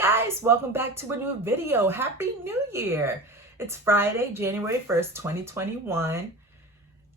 guys, welcome back to a new video. Happy New Year. It's Friday, January 1st, 2021.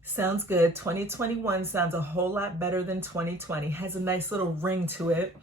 Sounds good. 2021 sounds a whole lot better than 2020. Has a nice little ring to it.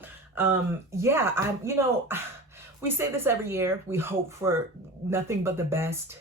We say this every year. We hope for nothing but the best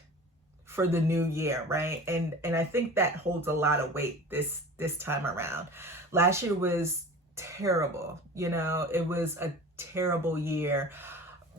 for the new year, right? And I think that holds a lot of weight this time around. Last year was terrible. It was a terrible year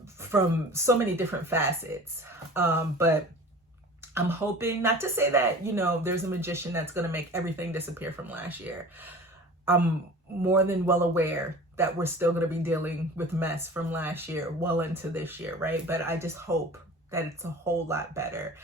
from so many different facets. But I'm hoping, not to say that, there's a magician that's going to make everything disappear from last year. I'm more than well aware that we're still going to be dealing with mess from last year well into this year, right? But I just hope that it's a whole lot better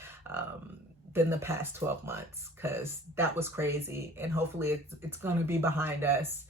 than the past 12 months, because that was crazy. And hopefully it's going to be behind us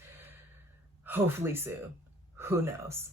hopefully soon. Who knows?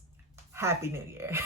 Happy New Year.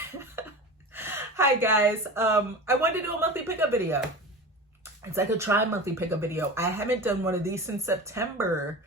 Hi guys. I wanted to do a monthly pickup video. It's like a tri-monthly pickup video. I haven't done one of these since September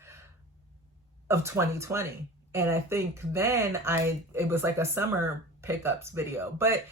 of 2020. And I think then it was like a summer pickups video. But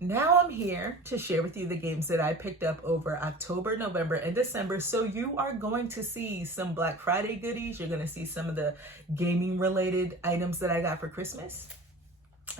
now I'm here to share with you the games that I picked up over October, November, and December. So you are going to see some Black Friday goodies. You're going to see some of the gaming related items that I got for Christmas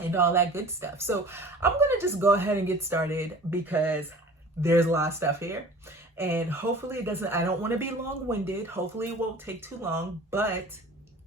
and all that good stuff. So I'm going to just go ahead and get started because there's a lot of stuff here. And hopefully I don't want to be long-winded. Hopefully it won't take too long, but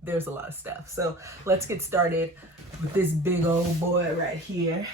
there's a lot of stuff. So let's get started with this big old boy right here.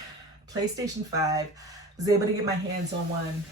PlayStation 5. I was able to get my hands on one.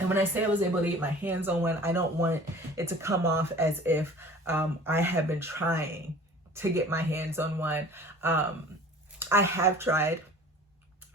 And when I say I was able to get my hands on one, I don't want it to come off as if I have been trying to get my hands on one. I have tried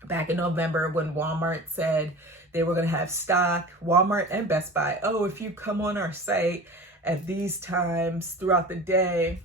back in November when Walmart said they were going to have stock, Walmart and Best Buy. Oh, if you come on our site at these times throughout the day,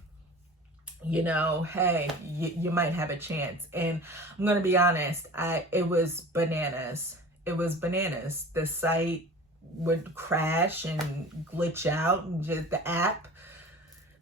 hey, you might have a chance. And I'm going to be honest, it was bananas. It was bananas. The site would crash and glitch out, and just the app.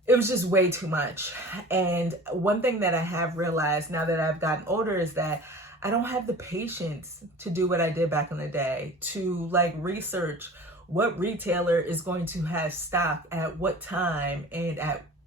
It was just way too much. And one thing that I have realized now that I've gotten older is that I don't have the patience to do what I did back in the day, to research what retailer is going to have stock at what time and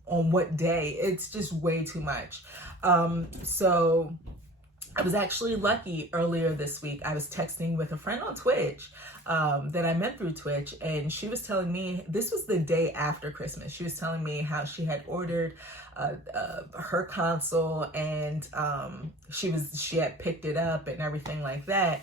on what day. It's just way too much. So I was actually lucky earlier this week. I was texting with a friend on Twitch that I met through Twitch, and she was telling me, this was the day after Christmas, she was telling me how she had ordered her console, and she had picked it up and everything like that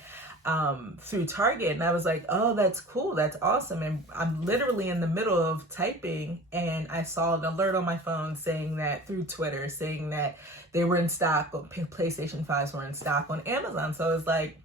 through Target. And I was like, oh, that's cool, that's awesome. And I'm literally in the middle of typing, and I saw an alert on my phone saying that, through Twitter, saying that they were in stock, PlayStation 5s were in stock on Amazon. So I was like,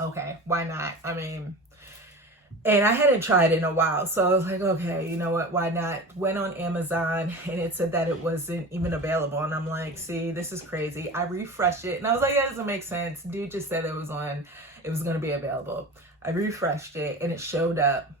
okay, why not? And I hadn't tried it in a while, so I was like, okay, you know what, why not? Went on Amazon, and it said that it wasn't even available. And I'm like, see, this is crazy. I refreshed it, and I was like, yeah, that doesn't make sense. Dude just said it was going to be available. I refreshed it, and it showed up,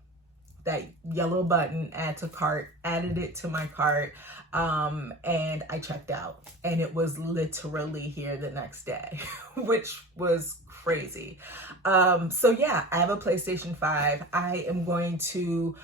that yellow button, add to cart, added it to my cart, and I checked out, and it was literally here the next day, which was crazy. So yeah, I have a PlayStation 5. I am going to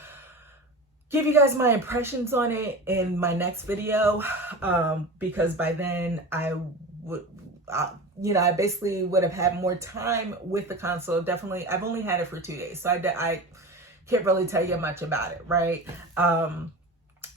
give you guys my impressions on it in my next video, because by then I basically would have had more time with the console. Definitely, I've only had it for 2 days, so I can't really tell you much about it, right?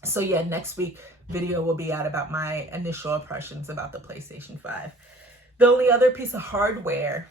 So yeah, next week video will be out about my initial impressions about the PlayStation 5. The only other piece of hardware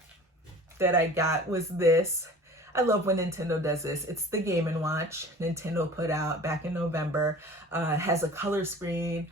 that I got was this. I love when Nintendo does this. It's the Game & Watch Nintendo put out back in November. It has a color screen,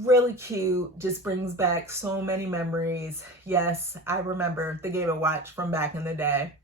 really cute, just brings back so many memories. Yes, I remember the Game & Watch from back in the day.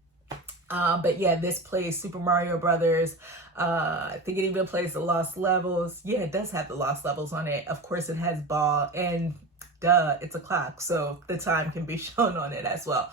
But yeah, this plays Super Mario Brothers. I think it even plays the Lost Levels. Yeah, it does have the Lost Levels on it. Of course, it has ball, and duh, it's a clock, so the time can be shown on it as well.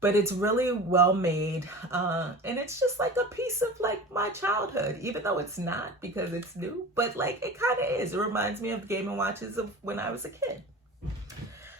But it's really well made, and it's just like a piece of my childhood, even though it's not because it's new, but it kind of is. It reminds me of Game & Watches of when I was a kid.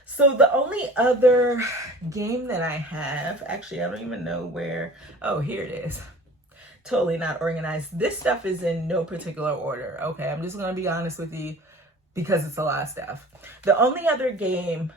So the only other game that I have, actually, I don't even know where. Oh, here it is. Totally not organized. This stuff is in no particular order. Okay, I'm just going to be honest with you because it's a lot of stuff. The only other game,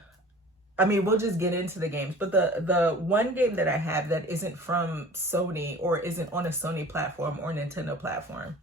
I mean, we'll just get into the games, but the one game that I have that isn't from Sony or isn't on a Sony platform or Nintendo platform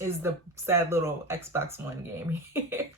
is the sad little Xbox One game here.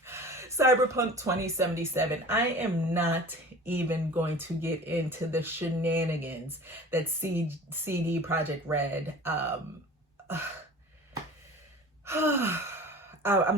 Cyberpunk 2077. I am not even going to get into the shenanigans that CD Projekt Red. I'm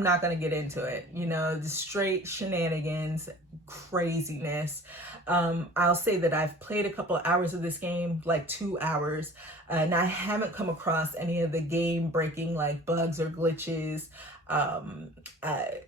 not going to get into it. You know, the straight shenanigans, craziness. I'll say that I've played a couple of hours of this game, like 2 hours, and I haven't come across any of the game breaking like bugs or glitches.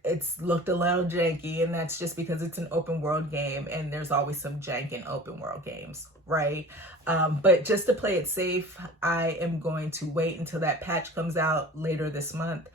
It's looked a little janky, and that's just because it's an open world game and there's always some jank in open world games, right? But just to play it safe, I am going to wait until that patch comes out later this month.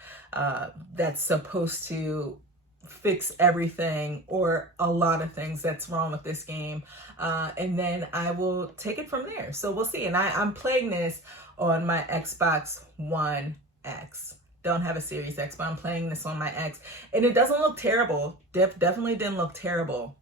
That's supposed to fix everything or a lot of things that's wrong with this game. And then I will take it from there. So we'll see. And I'm playing this on my Xbox One X. Don't have a Series X, but I'm playing this on my X. And it doesn't look terrible. Definitely didn't look terrible.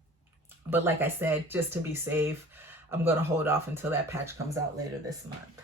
But like I said, just to be safe, I'm going to hold off until that patch comes out later this month.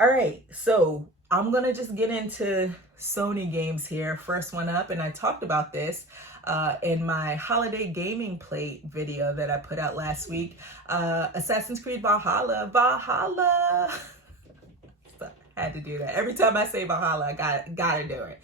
All right, so I'm going to just get into Sony games here. First one up, and I talked about this in my holiday gaming plate video that I put out last week. Assassin's Creed Valhalla. Had to do that. Every time I say Valhalla, I gotta do it.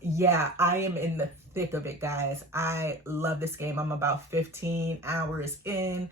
Yeah, I am in the thick of it, guys. I love this game. I'm about 15 hours in,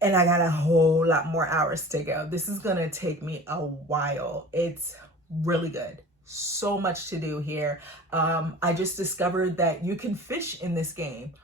and I got a whole lot more hours to go. This is gonna take me a while. It's really good. So much to do here. I just discovered that you can fish in this game.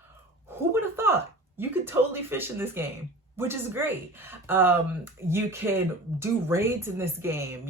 Who would have thought? You could totally fish in this game, which is great. You can do raids in this game.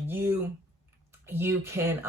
You can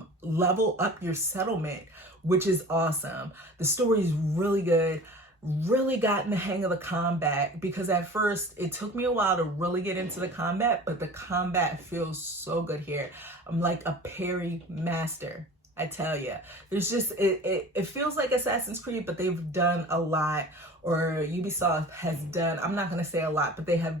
level up your settlement, which is awesome. The story is really good. Really gotten the hang of the combat, because at first it took me a while to really get into the combat, but the combat feels so good here. I'm like a parry master. I tell you, there's just, it feels like Assassin's Creed, but they've done a lot, or Ubisoft has done, I'm not going to say a lot, but they have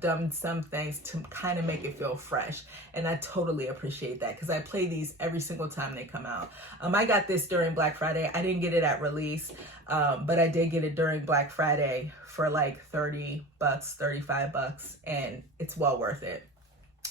done some things to kind of make it feel fresh. And I totally appreciate that, because I play these every single time they come out. I got this during Black Friday. I didn't get it at release, but I did get it during Black Friday for like $30, $35, and it's well worth it.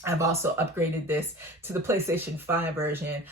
I've also upgraded this to the PlayStation 5 version,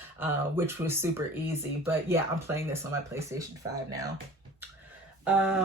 which was super easy. But yeah, I'm playing this on my PlayStation 5 now.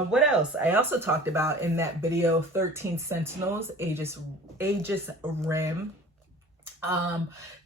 What else? I also talked about in that video, 13 Sentinels, Aegis Rim.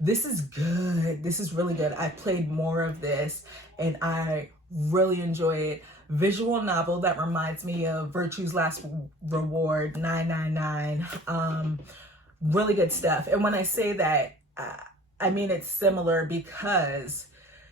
This is good. This is really good. I played more of this and I really enjoy it. Visual novel that reminds me of Virtue's Last Reward, 999. Really good stuff. And when I say that, I mean it's similar, because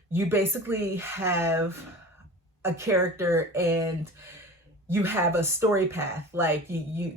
you basically have a character and you have a story path. Like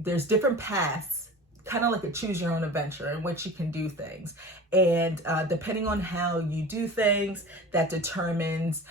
there's different paths, kind of like a choose your own adventure, in which you can do things. And depending on how you do things, that determines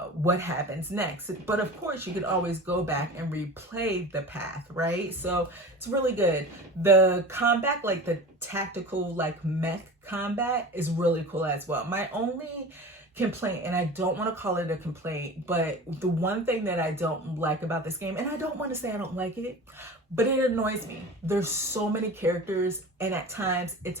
what happens next. But of course, you can always go back and replay the path, right? So it's really good. The combat, like the tactical, like mech combat, is really cool as well. My only complaint, and I don't want to call it a complaint, but the one thing that I don't like about this game, and I don't want to say I don't like it, but it annoys me. There's so many characters, and at times it's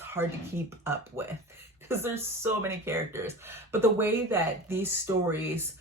hard to keep up with, because there's so many characters. But the way that these stories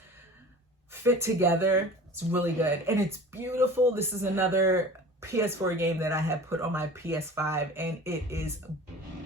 fit together is really good, and it's beautiful. This is another PS4 game that I have put on my PS5, and it is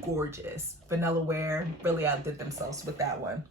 gorgeous. Vanillaware really outdid themselves with that one.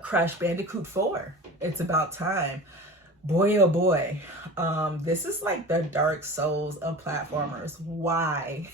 Crash Bandicoot 4. It's about time. Boy, oh boy. This is like the Dark Souls of platformers. Why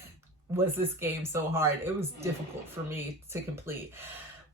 was this game so hard? It was difficult for me to complete.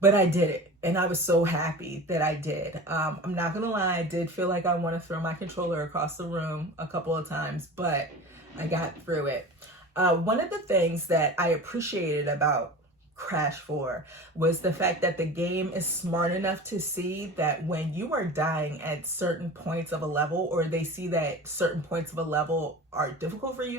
but I did it, and I was so happy that I did. I'm not gonna lie, I did feel like I want to throw my controller across the room a couple of times, but I got through it. One of the things that I appreciated about Crash 4 was the fact that the game is smart enough to see that when you are dying at certain points of a level, or they see that certain points of a level are difficult for you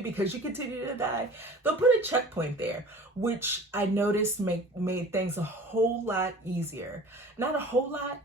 because you continue to die, they'll put a checkpoint there, which I noticed made things a whole lot easier. Not a whole lot,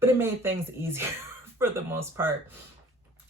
but it made things easier for the most part.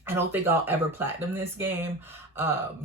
I don't think I'll ever platinum this game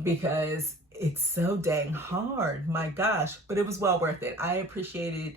because it's so dang hard, my gosh, but it was well worth it. I appreciated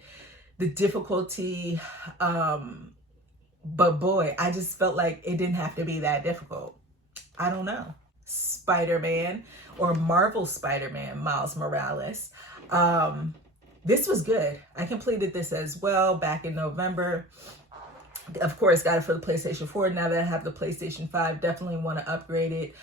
the difficulty, but boy, I just felt like it didn't have to be that difficult. I don't know. Spider-Man, or Marvel Spider-Man, Miles Morales. This was good. I completed this as well back in November. Of course, got it for the PlayStation 4. Now that I have the PlayStation 5, definitely want to upgrade it,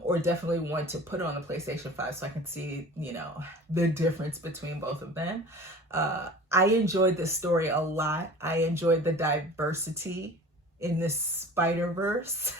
or definitely want to put it on the PlayStation 5 so I can see, you know, the difference between both of them. I enjoyed the story a lot. I enjoyed the diversity in this Spider-Verse.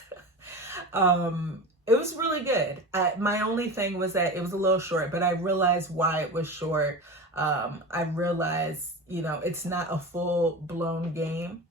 It was really good. My only thing was that it was a little short, but I realized why it was short. I realized, you know, it's not a full-blown game.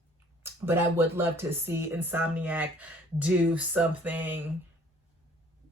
But I would love to see Insomniac do something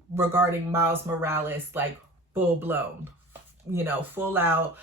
regarding Miles Morales, like full blown, you know, full out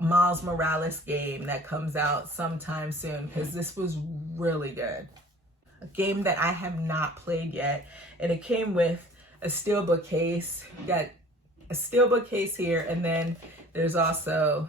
Miles Morales game that comes out sometime soon, because this was really good. A game that I have not played yet, and it came with a steelbook case. You got a steelbook case here, and then there's also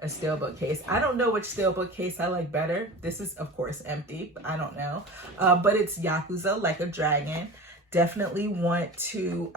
a steelbook case. I don't know which steelbook case I like better. This is, of course, empty, but I don't know. But it's Yakuza Like a Dragon. Definitely want to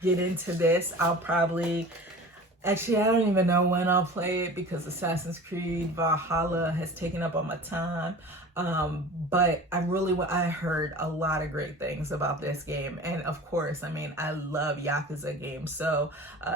get into this. I'll probably, actually, I don't even know when I'll play it because Assassin's Creed Valhalla has taken up all my time. But I heard a lot of great things about this game. And of course, I mean, I love Yakuza games. So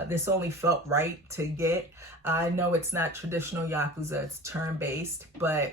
this only felt right to get. I know it's not traditional Yakuza, it's turn-based, but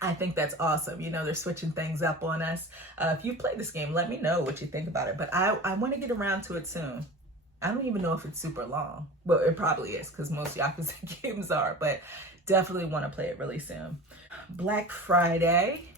I think that's awesome. You know, they're switching things up on us. If you play this game, let me know what you think about it. But I want to get around to it soon. I don't even know if it's super long, but it probably is because most Yakuza games are, but definitely want to play it really soon. Black Friday,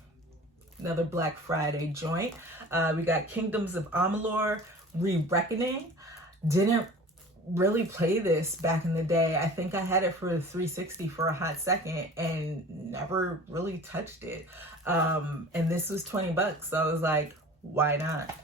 another Black Friday joint. We got Kingdoms of Amalur Re-Reckoning. Didn't really play this back in the day. I think I had it for 360 for a hot second and never really touched it. And this was $20, so I was like, why not?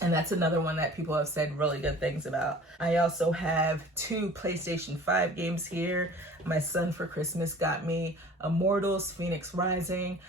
And that's another one that people have said really good things about. I also have 2 PlayStation 5 games here. My son for Christmas got me Immortals, Fenyx Rising.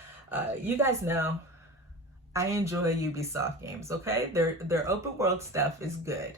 You guys know I enjoy Ubisoft games, okay? Their open world stuff is good.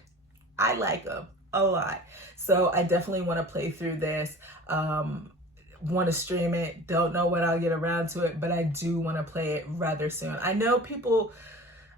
I like them a lot. So I definitely want to play through this. Want to stream it. Don't know when I'll get around to it, but I do want to play it rather soon. I know people,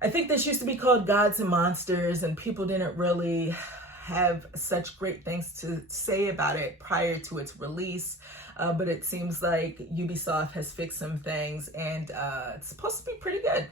I think this used to be called Gods and Monsters, and people didn't really have such great things to say about it prior to its release. But it seems like Ubisoft has fixed some things, and it's supposed to be pretty good.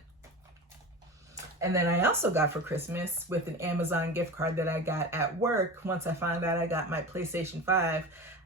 And then I also got for Christmas with an Amazon gift card that I got at work. Once I found out I got my PlayStation 5,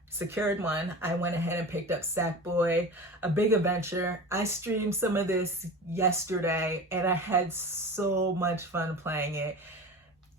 secured one, I went ahead and picked up Sackboy, A Big Adventure. I streamed some of this yesterday and I had so much fun playing it.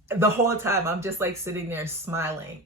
The whole time I'm just like sitting there smiling.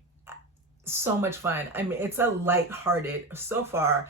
So much fun. I mean, it's a lighthearted, so far,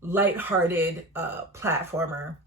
lighthearted platformer.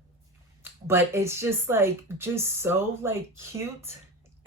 But it's just so like cute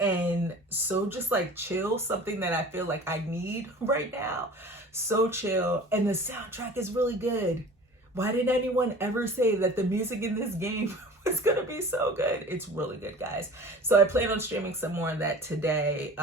and so just like chill, something that I feel like I need right now. So chill, and the soundtrack is really good. Why didn't anyone ever say that the music in this game was gonna be so good? It's really good, guys. So I plan on streaming some more of that today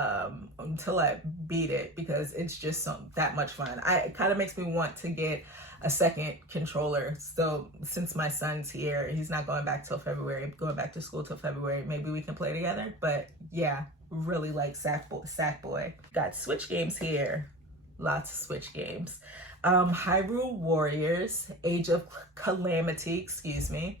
until I beat it, because it's just that much fun. It kind of makes me want to get a second controller. So since my son's here, he's not going back till February, going back to school till February, maybe we can play together. But yeah, really like Sackboy. Got Switch games here. Lots of Switch games. Hyrule Warriors, Age of Calamity, excuse me.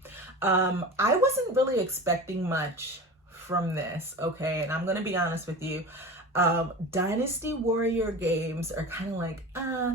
I wasn't really expecting much from this, okay? And I'm gonna be honest with you. Dynasty Warrior games are kind of like,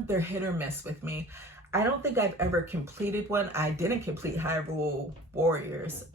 they're hit or miss with me. I don't think I've ever completed one. I didn't complete Hyrule Warriors,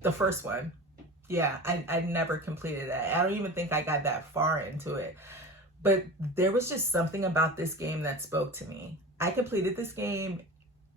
the first one. Yeah, I never completed that. I don't even think I got that far into it. But there was just something about this game that spoke to me. I completed this game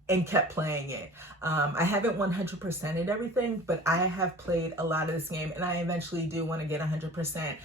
and kept playing it. I haven't 100%ed everything, but I have played a lot of this game, and I eventually do want to get 100%.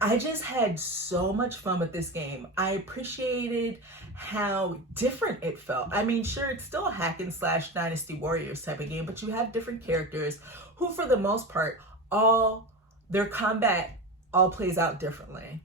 I just had so much fun with this game. I appreciated how different it felt. I mean, sure, it's still a hack and slash Dynasty Warriors type of game, but you have different characters who, for the most part, all their combat all plays out differently.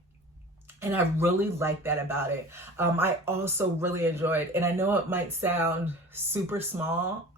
And I really like that about it. I also really enjoyed, and I know it might sound super small,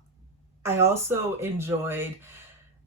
I also enjoyed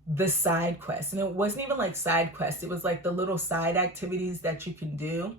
the side quests. And it wasn't even like side quests, it was like the little side activities that you can do.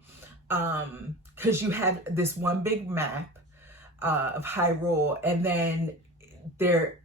Because you have this one big map of Hyrule, and then they're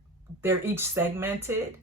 each segmented.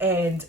And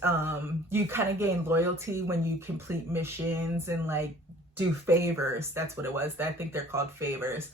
you kind of gain loyalty when you complete missions and like do favors. That's what it was. I think they're called favors.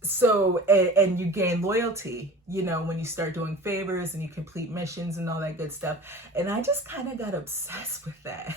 So, and you gain loyalty, you know, when you start doing favors and you complete missions and all that good stuff. And I just kind of got obsessed with that,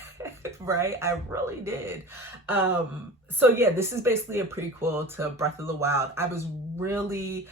right? I really did. So yeah, this is basically a prequel to Breath of the Wild. I was really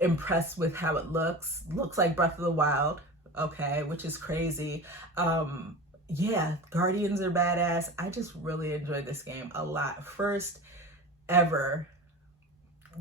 impressed with how it looks. Looks like Breath of the Wild, okay, which is crazy. Yeah, Guardians are badass. I just really enjoyed this game a lot. First ever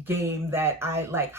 game that I like,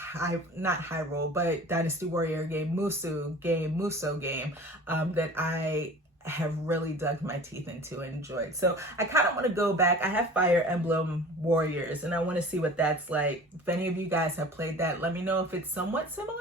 not Hyrule, but Dynasty Warrior game, Musou game, that I have really dug my teeth into and enjoyed. So I kind of want to go back. I have Fire Emblem Warriors, and I want to see what that's like. If any of you guys have played that, let me know if it's somewhat similar.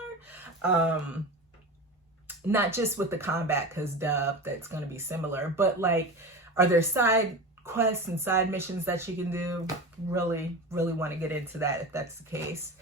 Not just with the combat, because that's going to be similar, but like, are there side quests and side missions that you can do? Really want to get into that if that's the case.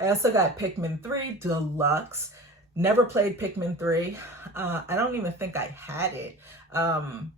I also got Pikmin 3 Deluxe. Never played Pikmin 3. I don't even think I had it. And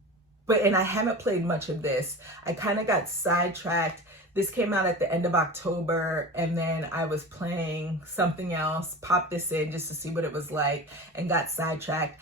I haven't played much of this. I kind of got sidetracked. This came out at the end of October, and then I was playing something else, popped this in just to see what it was like, and got sidetracked.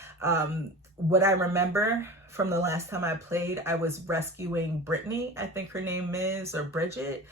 What I remember from the last time I played, I was rescuing Brittany, I think her name is, or Bridget.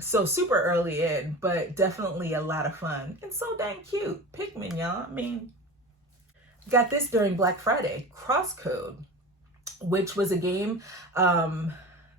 So super early in, but definitely a lot of fun. And so dang cute. Pikmin, y'all. I mean, got this during Black Friday, CrossCode, which was a game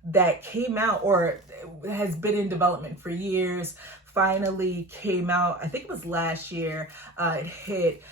that came out, or has been in development for years, finally came out, I think it was last year. It hit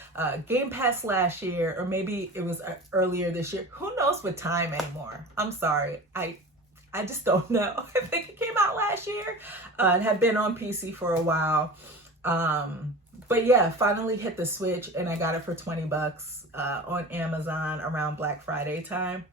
Game Pass last year, or maybe it was earlier this year. Who knows with time anymore? I'm sorry. I just don't know. I think it came out last year. It had been on PC for a while. But yeah, finally hit the Switch, and I got it for $20 on Amazon around Black Friday time.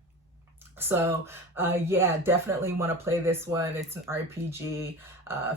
So yeah, definitely want to play this one. It's an RPG,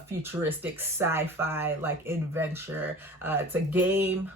futuristic sci-fi, like adventure. It's a game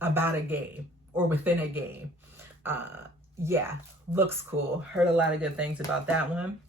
about a game, or within a game. Yeah, looks cool. Heard a lot of good things about that one.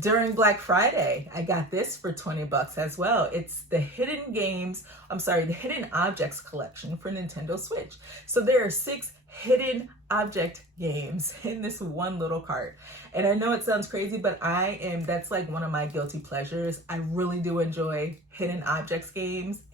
During Black Friday, I got this for $20 as well. It's the the Hidden Objects collection for Nintendo Switch. So there are 6 hidden object games in this one little cart. And I know it sounds crazy, but that's like one of my guilty pleasures. I really do enjoy hidden object games.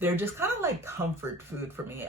They're just kind of like comfort food for me.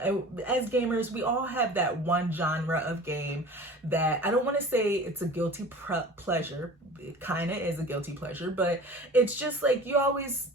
As gamers, we all have that one genre of game that, I don't want to say it's a guilty pleasure. It kind of is a guilty pleasure, but it's just like you always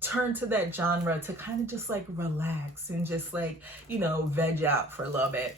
turn to that genre to kind of just like relax and just like, you know, veg out for a little bit.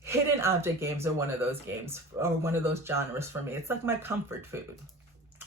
Hidden object games are one of those games, or one of those genres for me. It's like my comfort food,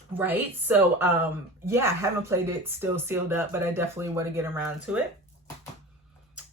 right? So yeah, I haven't played it, still sealed up, but I definitely want to get around to it.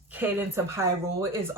Cadence of Hyrule is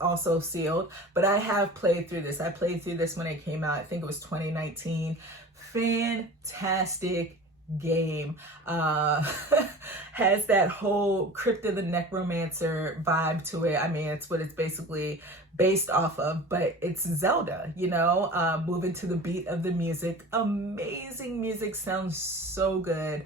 also sealed, but I have played through this. I played through this when it came out. I think it was 2019. Fantastic game. Has that whole Crypt of the Necromancer vibe to it. I mean, it's what it's basically based off of, but it's Zelda, you know, moving to the beat of the music. Amazing music, sounds so good.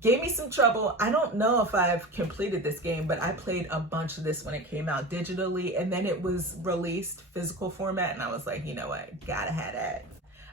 Gave me some trouble. I don't know if I've completed this game, but I played a bunch of this when it came out digitally, and then it was released physical format, and I was like, you know what, gotta have that.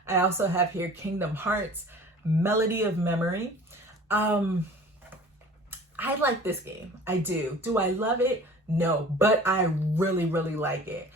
I also have here Kingdom Hearts, Melody of Memory. I like this game. I do. Do I love it? No, but I really, really like it.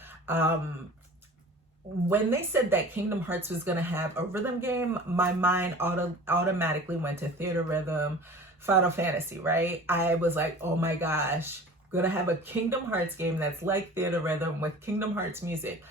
When they said that Kingdom Hearts was going to have a rhythm game, my mind automatically went to Theater Rhythm, Final Fantasy, right? I was like, oh my gosh, going to have a Kingdom Hearts game that's like Theater Rhythm with Kingdom Hearts music.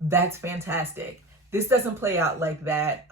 That's fantastic. This doesn't play out like that.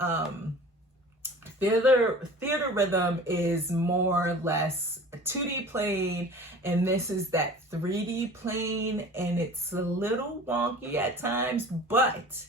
Theater Rhythm is more or less a 2D plane, and this is that 3D plane, and it's a little wonky at times, but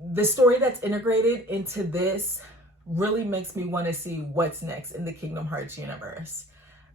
the story that's integrated into this really makes me want to see what's next in the Kingdom Hearts universe.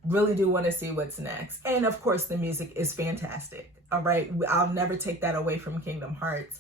Really do want to see what's next. And of course, the music is fantastic. All right, I'll never take that away from Kingdom Hearts.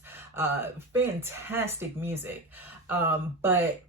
Fantastic music. But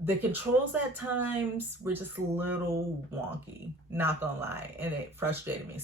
the controls at times were just a little wonky, not gonna lie, and it frustrated me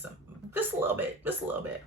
just a little bit.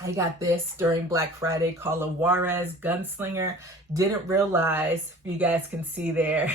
I got this during Black Friday called Juarez Gunslinger. Didn't realize, you guys can see there,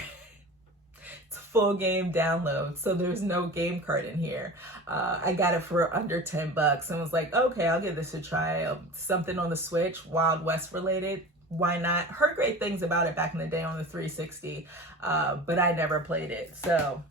it's a full game download, so there's no game card in here. I got it for under $10 and was like, okay, I'll give this a try. Something on the Switch, Wild West related. Why not? Heard great things about it back in the day on the 360, but I never played it. So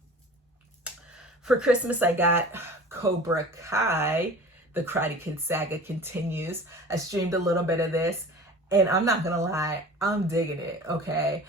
for Christmas, I got Cobra Kai. The Karate Kid saga continues. I streamed a little bit of this, and I'm not gonna lie, I'm digging it, okay?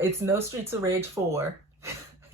It's no Streets of Rage 4.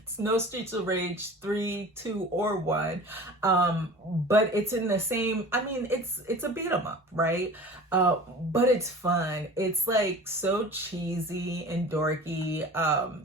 It's no Streets of Rage 3, 2, or 1. But it's in the same, I mean, it's a beat 'em up, right? But it's fun. It's like so cheesy and dorky.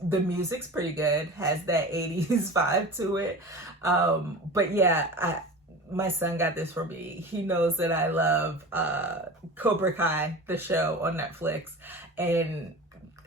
The music's pretty good, has that 80s vibe to it. But yeah, my son got this for me. He knows that I love Cobra Kai, the show on Netflix. And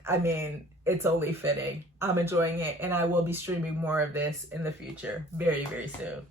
I mean, it's only fitting. I'm enjoying it, and I will be streaming more of this in the future very, very soon.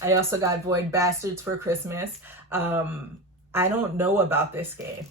I also got Void Bastards for Christmas. I don't know about this game.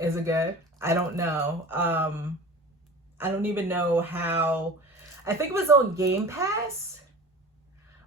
Is it good? I don't know. I don't even know how. I think it was on Game Pass,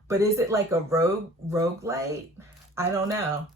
but is it like a roguelite? I don't know.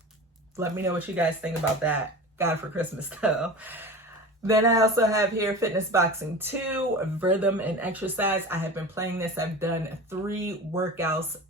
Let me know what you guys think about that. Got it for Christmas though. Then I also have here Fitness Boxing 2, Rhythm and Exercise. I have been playing this. I've done 3 workouts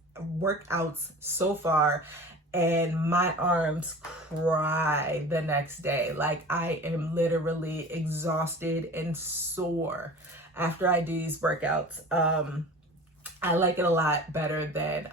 so far, and my arms cry the next day. Like, I am literally exhausted and sore after I do these workouts. I like it a lot better than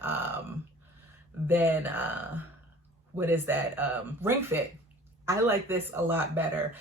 what is that? Ring Fit. I like this a lot better.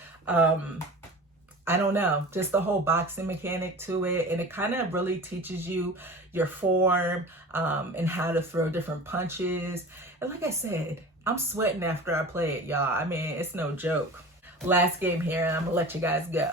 I don't know, just the whole boxing mechanic to it, and it kind of really teaches you your form and how to throw different punches. And like I said, I'm sweating after I play it, y'all. I mean, it's no joke. Last game here, and I'm gonna let you guys go.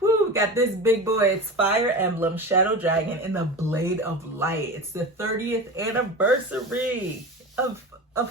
Woo, got this big boy. It's Fire Emblem Shadow Dragon in the Blade of Light. It's the 30th anniversary of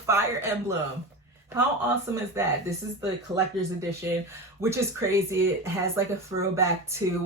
Fire Emblem. How awesome is that? This is the collector's edition, which is crazy. It has like a throwback to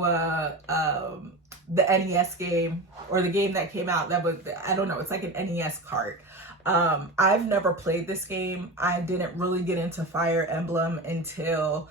the NES game, or the game that came out that was, I don't know, it's like an NES cart. I've never played this game. I didn't really get into Fire Emblem until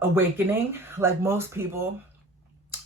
Awakening, like most people.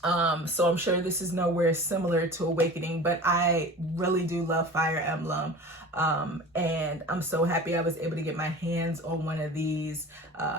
So I'm sure this is nowhere similar to Awakening, but I really do love Fire Emblem. And I'm so happy I was able to get my hands on one of these.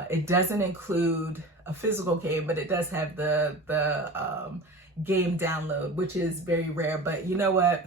It doesn't include a physical game, but it does have the game download, which is very rare. But you know what?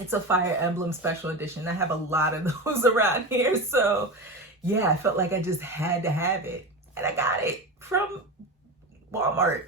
It's a Fire Emblem special edition. I have a lot of those around here. So yeah, I felt like I just had to have it. And I got it from Walmart,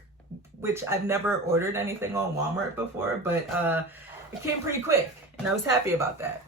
which I've never ordered anything on Walmart before, but it came pretty quick and I was happy about that.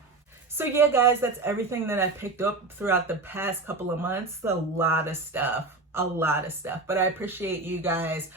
So yeah, guys, that's everything that I picked up throughout the past couple of months. A lot of stuff, but I appreciate you guys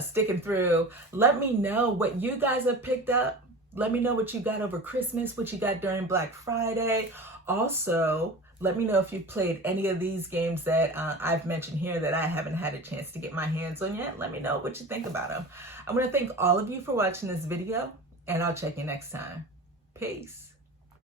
sticking through. Let me know what you guys have picked up. Let me know what you got over Christmas, what you got during Black Friday. Also, let me know if you've played any of these games that I've mentioned here that I haven't had a chance to get my hands on yet. Let me know what you think about them. I want to thank all of you for watching this video, and I'll check you next time. Peace.